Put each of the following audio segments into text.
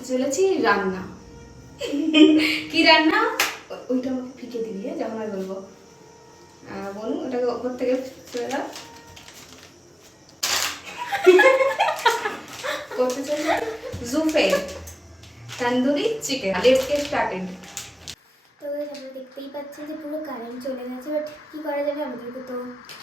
করতে চলেছি রান্না। কি রান্না ওইটা আমাকে ফিকে দিবি, যেমন আর বলবো বলুন, ওটাকে ওপর থেকে তুলে দাও। করতে চলেছি জুফে tandoori chicken. Let's get started. তো আমরা দেখতেই পাচ্ছি যে পুরো কারেন্ট চলে গেছে, বাট কি করা যাবে, আমাদেরকে তো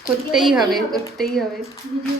করতেই হবে, করতেই হবে।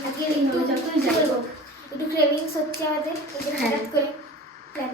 আজকে যতই যাই হোক একটু ক্রেভিংস হচ্ছে আমাদের, হঠাৎ করে প্ল্যান।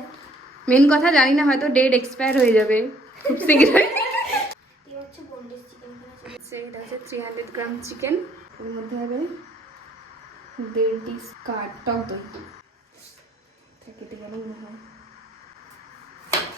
মেন কথা জানি না, হয়তো ডেট এক্সপায়ার হয়ে যাবে খুব শীঘ্রই। এই হচ্ছে বোনলেস চিকেন, এটা হচ্ছে 300 গ্রাম চিকেন। ওর মধ্যে হবে 1.5 ডিশ টক দই, কেটে গেল মনে হয়।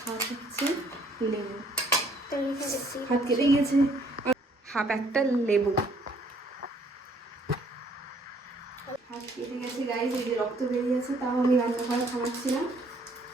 হাফ হচ্ছে লেবু, হাত কেটে গিয়েছে। হাফ একটা লেবু, হাত কেটে গেছে গাইস। এই যে রক্ত বেরিয়েছে, তাও আমি রান্না করা খাওয়াচ্ছি না।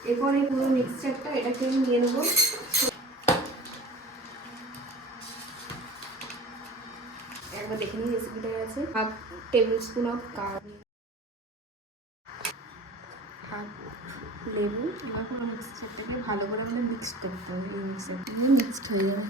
এরপর এই পুরো মিক্সচারটা এটাকে আমি নিয়ে নেবো। একবার দেখে নিই রেসিপিটা আছে। Half table spoon of card, half লেবু। এবার পুরো মিক্সচারটাকে ভালো করে আমাদের মিক্স করতে হবে। এই মিক্সচারটা মিক্সড হয়ে যাবে।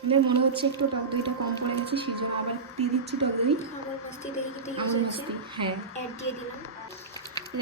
মানে মনে হচ্ছে একটু টক দইটা কম পড়ে গেছে, সেই জন্য আবার দিয়ে দিচ্ছি টক দই। আমার মস্তি দেখতে আমার মস্তি, হ্যাঁ, অ্যাড দিয়ে দিলাম।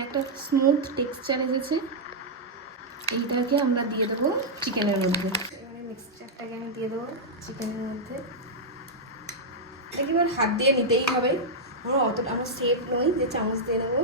একটা স্মুথ টেক্সচার এসেছে। এইটাকে আমরা দিয়ে দেবো চিকেনের মধ্যে। এবারে মিক্সচারটাকে আমি দিয়ে দেবো চিকেনের মধ্যে। এবার হাত দিয়ে নিতেই হবে, আমরা সেফ নই যে চামচ দিয়ে নেবো।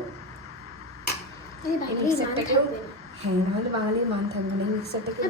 হ্যাঁ, নাহলে বাঙালির মান থাকবে না। এই মিক্সচারটাকে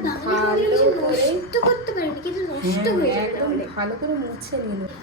ভালো করে মুছে নিয়ে নেবো।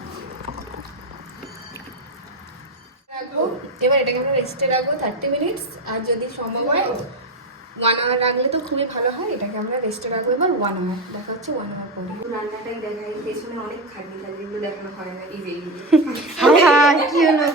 এবার এটাকে আমরা রেস্টে রাখবো 30 মিনিটস। আর যদি সম্ভব হয় 1 আওয়ার রাখলে তো খুবই ভালো হয়। এটাকে আমরা রেস্টে রাখবো এবার 1 আওয়ার। দেখা হচ্ছে 1 আওয়ার পরে। রান্নাটাই দেখাই, পেছনে অনেক খাটনি থাকে, এগুলো দেখানো হয় না। এই যে কি হলো,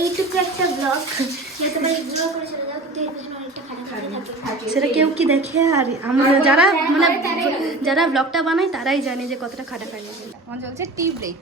এইটুকু একটা ব্লগ যাতে পারে ইগনোর করে চলে যাও, কিন্তু এর পেছনে অনেকটা খাটাখাটনি থাকে। সেটা কেউ কি দেখে? আর আমরা যারা যারা ব্লগটা বানায় তারাই জানে যে কতটা খাটাখাটনি। এখন চলছে টি ব্রেক।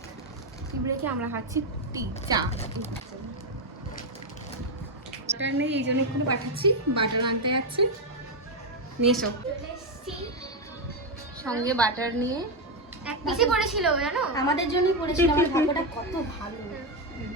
টি ব্রেকে আমরা খাচ্ছি চা। বাটার নেই, এই জন্য একটু পাঠাচ্ছি। বাটার আনতে যাচ্ছে, নিয়ে এসো। সঙ্গে বাটার নিয়ে এক পিসে পড়েছিল, জানো, আমাদের জন্যই পড়েছিল। আমার ভাগ্যটা কত ভালো।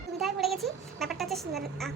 সুবিধায় পড়ে গেছি। ব্যাপারটা হচ্ছে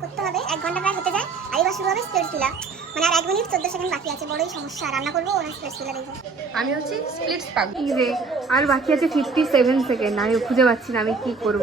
করতে হবে 1 ঘন্টা প্রায় হতে যায়, আর এবার শুরু হবে স্প্লিট ফিলার। মানে আর 1 মিনিট 14 সেকেন্ড বাকি আছে। বড়ই সমস্যা, রান্না করবো ওরা স্প্লিট ফিলার দেখবো। আমি হচ্ছে স্প্লিটস পাক রে। আর বাকি আছে 57 সেকেন্ড। আমি খুঁজে পাচ্ছি না আমি কি করব।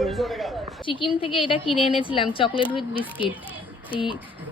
চিকেন থেকে এটা কিনে এনেছিলাম, চকলেট উইথ বিস্কিট।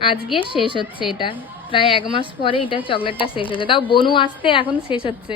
আজকে শেষ হচ্ছে এটা। প্রায় 1 মাস পরে এটা চকলেটটা শেষ হচ্ছে। তাও বনু আসতে এখন শেষ হচ্ছে,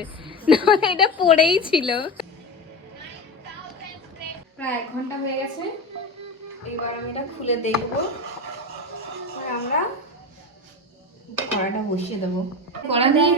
নাহলে এটা পড়েই ছিল। প্রায় 1 ঘন্টা হয়ে গেছে। এবার আমি এটা খুলে দেখবো। আর আমরা কড়াটা বসিয়ে দেবো। কড়া দিয়ে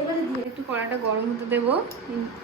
এবারে দিয়ে একটু কড়াটা গরম হতে দেবো।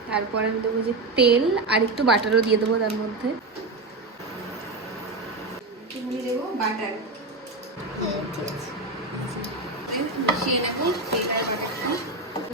তারপরে আমি দেবো যে তেল, আর একটু বাটারও দিয়ে দেবো তার মধ্যে। একটুখানি দেবো বাটার, বসিয়ে নেবো তেল আর বাটারটা।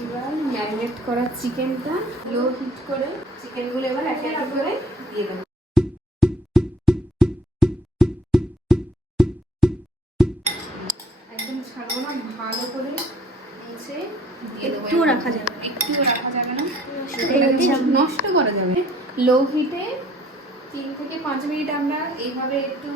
এবার ম্যারিনেট করা চিকেনটা লো হিট করে চিকেনগুলো এবার একে একে করে দিয়ে দেবো। একদম ছাড়বো না, ভালো করে মুছে দিয়ে দেবো। একটুও রাখা যাবে না, নষ্ট করা যাবে। লো হিটে 3 থেকে 5 মিনিট আমরা এইভাবে একটু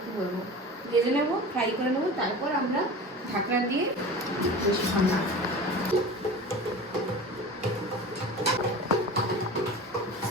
কি বলবো ভেজে নেবো, ফ্রাই করে নেবো। তারপর আমরা ঢাকনা দিয়ে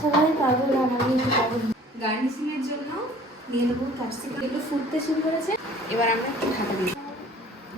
সবাই পাগল, আর আমি একটু পাগল। গার্নিশিং এর জন্য নিয়ে নেবো ক্যাপসিকাম। একটু ফুটতে শুরু করেছে, এবার আমরা একটু ঢাকা দিই।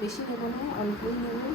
বেশি নেবো না, অল্পই নেবো।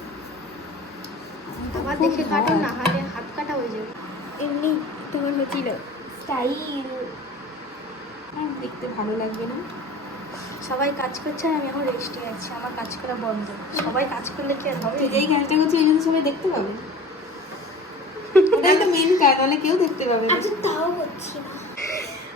আমার দেখে কাটো, না হলে হাত কাটা হয়ে যাবে। এমনি তোমার হয়েছিল স্টাইল, দেখতে ভালো লাগবে না। সবাই কাজ করছে আর আমি এখন রেস্টে আছি। আমার কাজ করা বন্ধ। সবাই কাজ করলে কি আর হবে? যেই কাজটা করছি ওই জন্য সবাই দেখতে পাবে। ওটাই তো মেন কাজ, নাহলে কেউ দেখতে পাবে না। আচ্ছা তাও করছি না,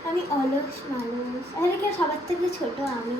আমি অলস মানুষ। আরে কি সবার থেকে ছোট আমি।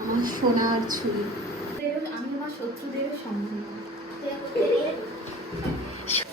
আমার সোনার ছুরি। আমি আমার শত্রুদেরও সম্মান করি।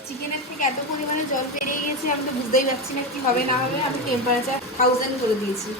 চিকেনের থেকে এত পরিমাণে জল বেরিয়ে গেছে, আমি তো বুঝতেই পারছি না কি হবে না হবে। আমি টেম্পারেচার 1000 করে দিয়েছি।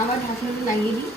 আবার ঢাকনাটা লাগিয়ে দিই।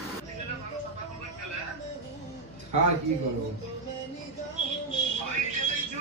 হ্যাঁ কি করবো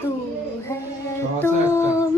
তু হ্যায় তো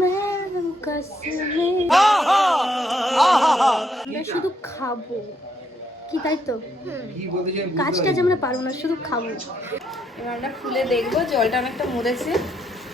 मैं कसमें আমরা শুধু খাবো কি, তাই তো? কি বলতে চাই কাজটা যে আমরা পারবো না, শুধু খাবো। এবার আমরা খুলে দেখবো জলটা অনেকটা মরেছে,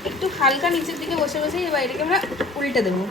একটু হালকা নিচের দিকে বসে বসে। এবার এটাকে আমরা উল্টে দেবো,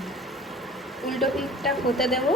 উল্টো পিঠটা হতে দেবো।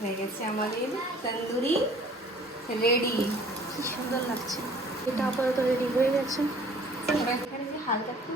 হয়ে গেছে আমাদের তন্দুরি রেডি। কি সুন্দর লাগছে। এটা আপাতত রেডি হয়ে গেছে। এবার এখানে যে হালকা একটু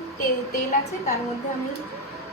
তেল আছে, তার মধ্যে আমি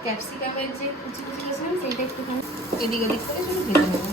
ক্যাপসিকামের যে কুচি কুচি করেছিলাম সেইটা একটুখানি এদিক ওদিক করে শুধু ভেজে নেবো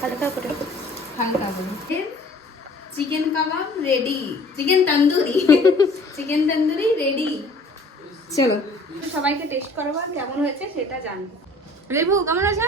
হালকা করে। হালকা করে। Chicken kebab ready, chicken tandoori chicken tandoori ready. চলো সবাইকে টেস্ট করবো আর কেমন হয়েছে সেটা জানবো। রেবু কেমন আছে?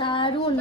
দারুণ।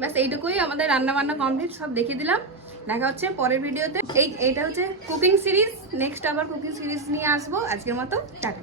ব্যাস এইটুকুই, আমাদের রান্না বান্না কমপ্লিট, সব দেখিয়ে দিলাম। দেখা হচ্ছে পরের ভিডিওতে। এইটা হচ্ছে কুকিং সিরিজ, নেক্সট আবার কুকিং সিরিজ নিয়ে আসবো। আজকের মতো টাটা।